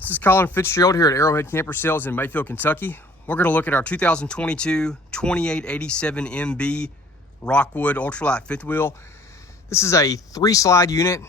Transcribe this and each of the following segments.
This is Colin Fitzgerald here at Arrowhead Camper Sales in Mayfield, Kentucky. We're going to look at our 2022 2887 MB Rockwood ultralight fifth wheel. This is a 3-slide unit.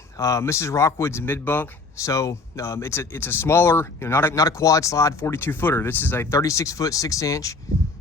This is Rockwood's mid-bunk, so it's a smaller, not a quad slide 42 footer. This is a 36 foot 6 inch,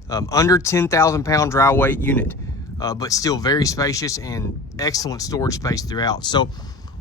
under 10,000 pound dry weight unit, but still very spacious and excellent storage space throughout. So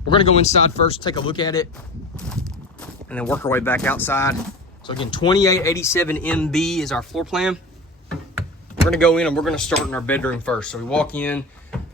we're going to go inside first, take a look at it, and then work our way back outside. So again, 2887 MB is our floor plan. We're gonna go in and we're gonna start in our bedroom first. So we walk in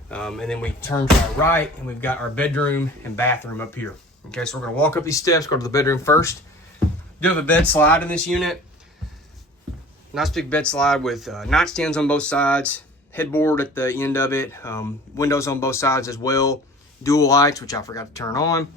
and then we turn to our right and we've got our bedroom and bathroom up here. Okay, so we're gonna walk up these steps, go to the bedroom first. Do have a bed slide in this unit. Nice big bed slide with nightstands on both sides, headboard at the end of it, windows on both sides as well, dual lights, which I forgot to turn on.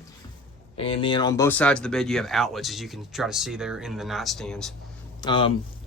And then on both sides of the bed, you have outlets, as you can try to see there in the nightstands.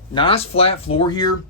Nice flat floor here. And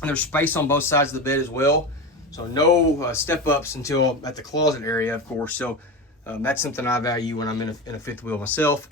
there's space on both sides of the bed as well. So no step ups until at the closet area, of course. So that's something I value when I'm in a fifth wheel myself.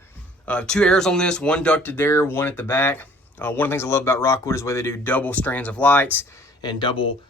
2 airs on this, one ducted there, one at the back. One of the things I love about Rockwood is the way they do double strands of lights and double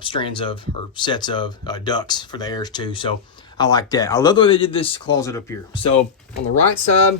strands of, or sets of ducts for the airs too. So I like that. I love the way they did this closet up here. So on the right side,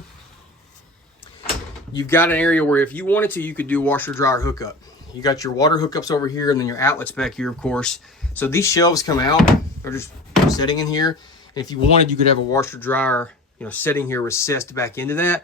you've got an area where if you wanted to, you could do washer dryer hookup. You got your water hookups over here and then your outlets back here, of course. So these shelves come out, they're just sitting in here. And if you wanted, you could have a washer dryer, sitting here recessed back into that.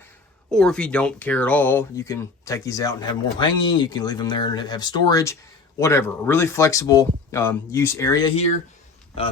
Or if you don't care at all, you can take these out and have more hanging. You can leave them there and have storage, whatever. A really flexible use area here.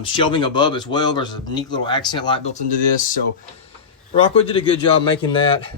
Shelving above as well. There's a neat little accent light built into this. So Rockwood did a good job making that.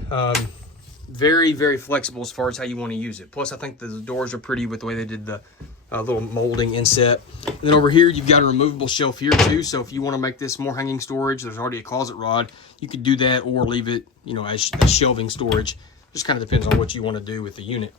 Very, very flexible as far as how you want to use it. Plus, I think the doors are pretty with the way they did the little molding inset. And then over here, you've got a removable shelf here too. So if you want to make this more hanging storage, there's already a closet rod. You could do that or leave it, as shelving storage. Just kind of depends on what you want to do with the unit.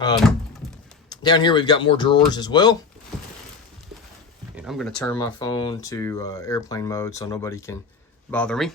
Down here, we've got more drawers as well. And I'm going to turn my phone to airplane mode so nobody can bother me.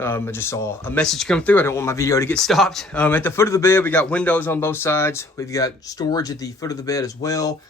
I just saw a message come through. I don't want my video to get stopped. At the foot of the bed, we got windows on both sides. We've got storage at the foot of the bed as well.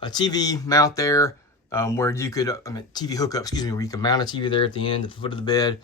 A TV mount there where you could, TV hookup, where you can mount a TV there at the end at the foot of the bed.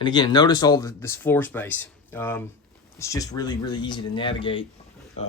And again, notice all this floor space. It's just really, really easy to navigate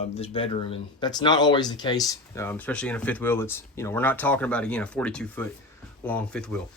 this bedroom, and that's not always the case, especially in a fifth wheel. That's, we're not talking about, again, a 42 foot long fifth wheel.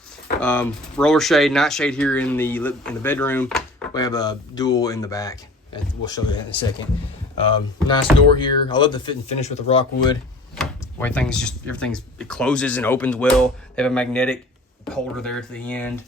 Roller shade, night shade here in the bedroom. We have a dual in the back, and we'll show you that in a second. Nice door here. I love the fit and finish with the Rockwood. The way it closes and opens well. They have a magnetic holder there at the end,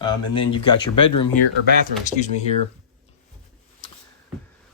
and then you've got your bathroom here,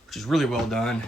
which is really well done.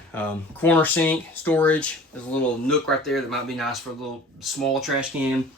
Corner sink, storage. There's a little nook right there that might be nice for a little small trash can.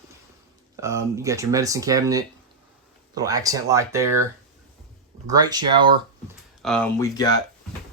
You got your medicine cabinet, little accent light there. Great shower. We've got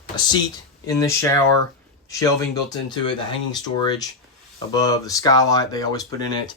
a seat in this shower, shelving built into it, the hanging storage above, the skylight they always put in it.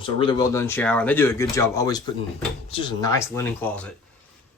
So really well done shower. And they do a good job always putting, it's just a nice linen closet.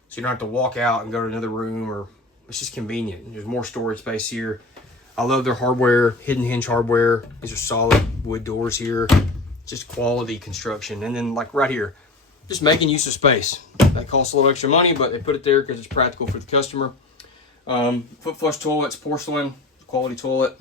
So you don't have to walk out and go to another room, or it's just convenient. There's more storage space here. I love their hardware, hidden hinge hardware. These are solid wood doors here. Just quality construction. And then like right here, just making use of space. That costs a little extra money, but they put it there because it's practical for the customer. Foot flush toilets, porcelain, quality toilet.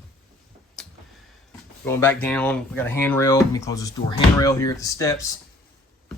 Going back down, we got a handrail. Let me close this door. Handrail here at the steps.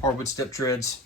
Hardwood step treads.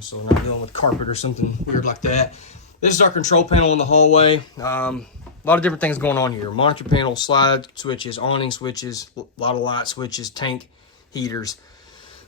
So we're not dealing with carpet or something weird like that. This is our control panel in the hallway. A lot of different things going on here. Monitor panel, slide switches, awning switches, a lot of light switches, tank heaters,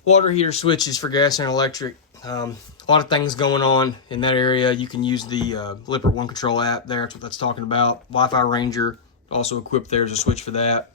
water heater switches for gas and electric. A lot of things going on in that area. You can use the Lippert One Control app there. That's what that's talking about. Wi-Fi Ranger, also equipped. There's a switch for that.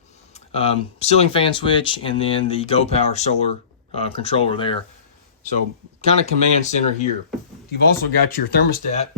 Ceiling fan switch, and then the Go Power solar controller there. So kind of command center here. You've also got your thermostat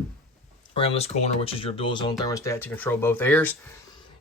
around this corner, which is your dual zone thermostat to control both airs.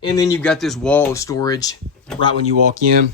And then you've got this wall of storage right when you walk in.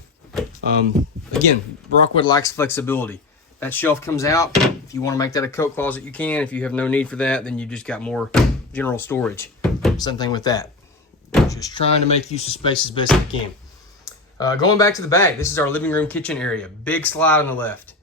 Again, Rockwood likes flexibility. That shelf comes out. If you want to make that a coat closet, you can. If you have no need for that, then you just got more general storage. Same thing with that. Just trying to make use of space as best we can. Going back to the back, this is our living room kitchen area. Big slide on the left.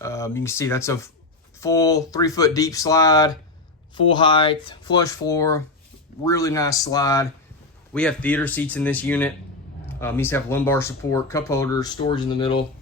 You can see that's a full 3-foot deep slide, full height, flush floor, really nice slide. We have theater seats in this unit. These have lumbar support, cup holders, storage in the middle.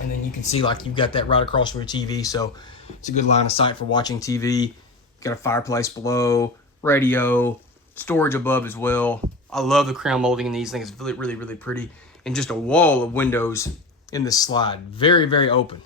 And then you can see like you've got that right across from your TV. So it's a good line of sight for watching TV. Got a fireplace below, radio, storage above as well. I love the crown molding in these things. It's really, really, really pretty. And just a wall of windows in this slide. Very, very open.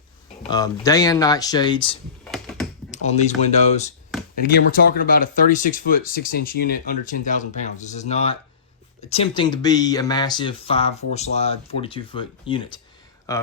Day and night shades on these windows. And again, we're talking about a 36-foot, 6-inch unit under 10,000 pounds. This is not attempting to be a massive 5-4 slide, 42-foot unit.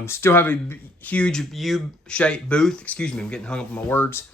Still have a huge U-shaped booth. Excuse me, I'm getting hung up on my words.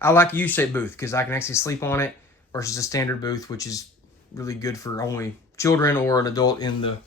I like a U-shaped booth because I can actually sleep on it versus a standard booth, which is really good for only children or an adult in the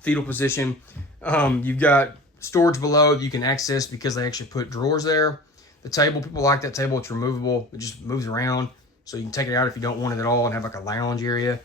fetal position. You've got storage below that you can access because they actually put drawers there. The table, people like that table. It's removable. It just moves around. So you can take it out if you don't want it at all and have like a lounge area.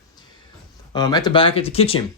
At the back, at the kitchen,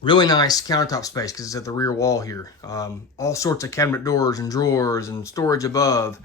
really nice countertop space because it's at the rear wall here. All sorts of cabinet doors and drawers and storage above.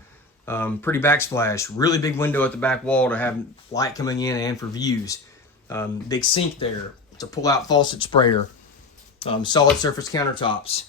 Pretty backsplash. Really big window at the back wall to have light coming in and for views. Big sink there. It's a pull-out faucet sprayer. Solid surface countertops.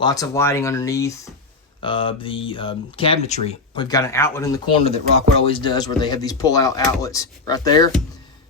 Lots of lighting underneath the cabinetry. We've got an outlet in the corner that Rockwood always does where they have these pull-out outlets right there.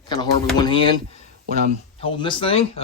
Kind of hard with one hand. When I'm holding this thing,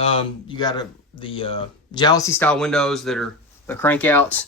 you got the jealousy style windows that are the crank outs,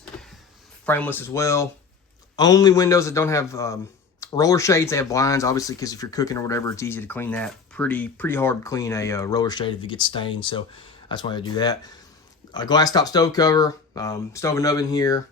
frameless as well. Only windows that don't have roller shades. They have blinds, obviously, because if you're cooking or whatever, it's easy to clean that. Pretty hard to clean a roller shade if it gets stained, so that's why I do that. A glass top stove cover, stove and oven here,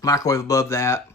microwave above that,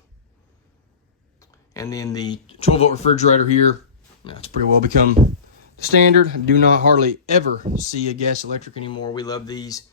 and then the 12-volt refrigerator here. It's pretty well become standard. I do not hardly ever see a gas electric anymore. We love these.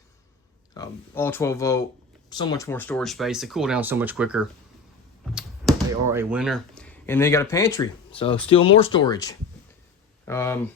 All 12 volt, so much more storage space. They cool down so much quicker. They are a winner. And they got a pantry, so still more storage. I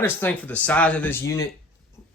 just think for the size of this unit,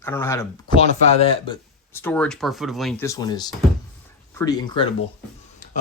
I don't know how to quantify that, but storage per foot of length, this one is pretty incredible.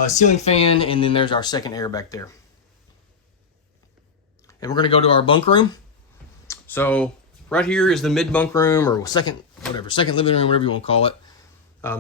Ceiling fan, and then there's our second air back there. And we're gonna go to our bunk room. So right here is the mid-bunk room, or second living room, whatever you want to call it.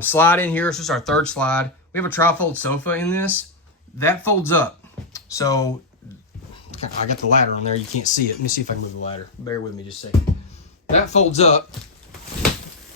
Slide in here. This is our third slide. We have a tri-fold sofa in this. That folds up. So I got the ladder on there. You can't see it. Let me see if I can move the ladder. Bear with me just a second. That folds up.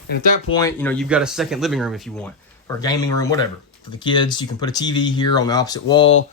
And at that point, you've got a second living room if you want, or a gaming room, whatever. For the kids, you can put a TV here on the opposite wall.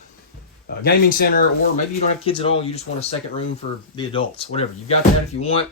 A gaming center, or maybe you don't have kids at all, you just want a second room for the adults, whatever. You've got that if you want.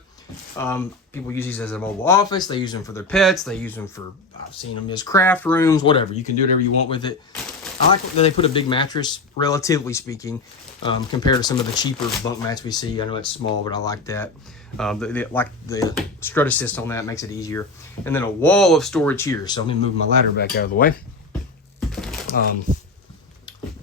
People use these as a mobile office. They use them for their pets. They use them for, I've seen them as craft rooms, whatever. You can do whatever you want with it. I like that they put a big mattress, relatively speaking, compared to some of the cheaper bunk mats we see. I know it's small, but I like that. Like the strut assist on that makes it easier. And then a wall of storage here. So let me move my ladder back out of the way.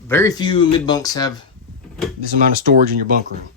Very few mid-bunks have this amount of storage in your bunk room.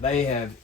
They have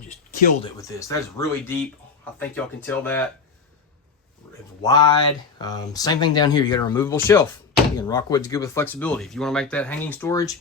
just killed it with this. That is really deep. I think y'all can tell that. It's wide. Same thing down here. You got a removable shelf. Again, Rockwood's good with flexibility. If you want to make that hanging storage,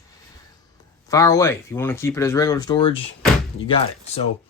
fire away. If you want to keep it as regular storage, you got it. So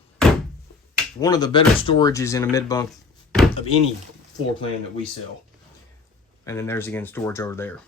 one of the better storages in a mid-bunk of any floor plan that we sell. And then there's, again, storage over there.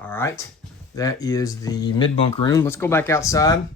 All right, that is the mid-bunk room. Let's go back outside.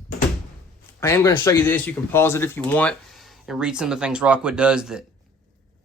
I am going to show you this. You can pause it if you want and read some of the things Rockwood does that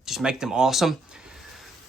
just make them awesome.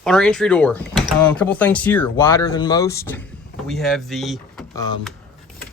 On our entry door, a couple things here. Wider than most. We have the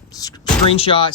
slingshot,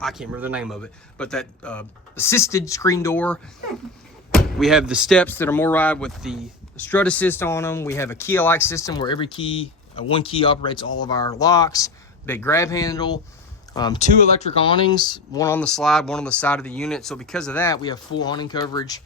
I can't remember the name of it, but that assisted screen door. We have the steps that are more wide with the strut assist on them. We have a key-alike system where every key, one key operates all of our locks. Big grab handle. 2 electric awnings, one on the slide, one on the side of the unit. So because of that, we have full awning coverage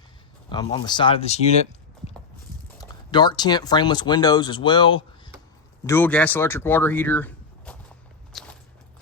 on the side of this unit. Dark tint frameless windows as well. Dual gas electric water heater.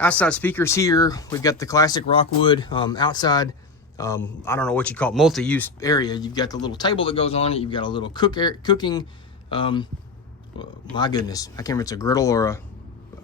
Outside speakers here, we've got the classic Rockwood. Outside, I don't know what you call it, multi-use area. You've got the little table that goes on it. You've got a little cooking, my goodness, I can't remember if it's a griddle or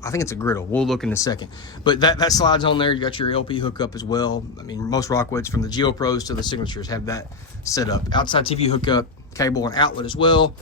I think it's a griddle. We'll look in a second. But that slides on there. You got your LP hookup as well. I mean, most Rockwoods from the GeoPros to the Signatures have that set up. Outside TV hookup, cable and outlet as well.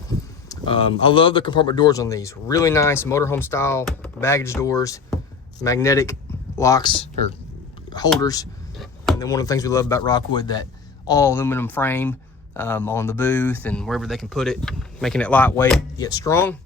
I love the compartment doors on these. Really nice motorhome style baggage doors, magnetic locks or holders. And then one of the things we love about Rockwood, that all aluminum frame on the booth and wherever they can put it, making it lightweight yet strong.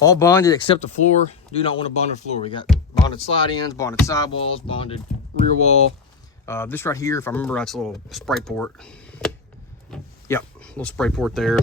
All bonded except the floor. Do not want a bonded floor. We got bonded slide ins, bonded sidewalls, bonded rear wall. This right here, if I remember right, it's a little spray port. Yep, little spray port there.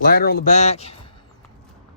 Ladder on the back.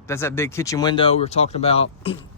That's that big kitchen window we were talking about.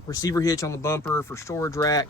Receiver hitch on the bumper for storage rack.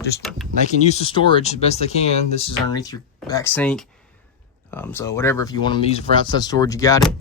Just making use of storage as best they can. This is underneath your back sink. So whatever, if you want to use it for outside storage, you got it.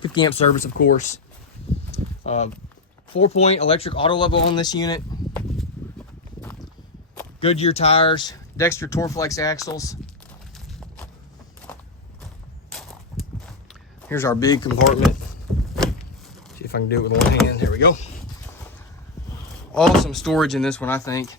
50 amp service, of course. 4-point electric auto level on this unit. Goodyear tires, Dexter Torflex axles. Here's our big compartment. See if I can do it with one hand. There we go. Awesome storage in this one, I think.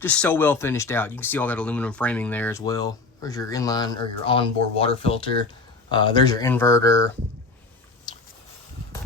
Just so well finished out. You can see all that aluminum framing there as well. There's your inline or your onboard water filter. There's your inverter.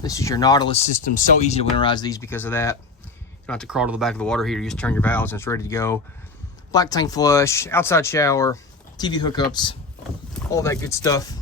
This is your Nautilus system. So easy to winterize these because of that. You don't have to crawl to the back of the water heater. You just turn your valves and it's ready to go. Black tank flush, outside shower, TV hookups, all that good stuff.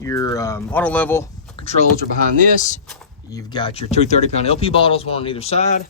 Your auto level controls are behind this. You've got your 2 30-pound LP bottles, one on either side.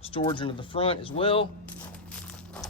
Storage into the front as well.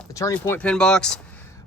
The turning point pin box.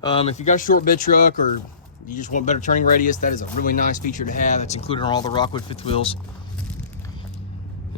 If you got a short bed truck or you just want better turning radius, that is a really nice feature to have. That's included on all the Rockwood fifth wheels.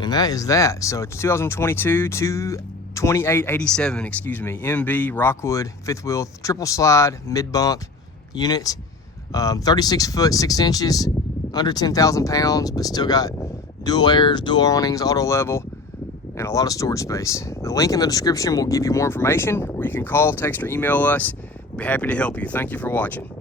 And that is that. So it's 2022 to 2887, excuse me, MB Rockwood fifth wheel triple slide mid-bunk unit. 36 foot 6 inches, under 10,000 pounds, but still got dual airs, dual awnings, auto level, and a lot of storage space. The link in the description will give you more information, or you can call, text, or email us. We'll be happy to help you. Thank you for watching.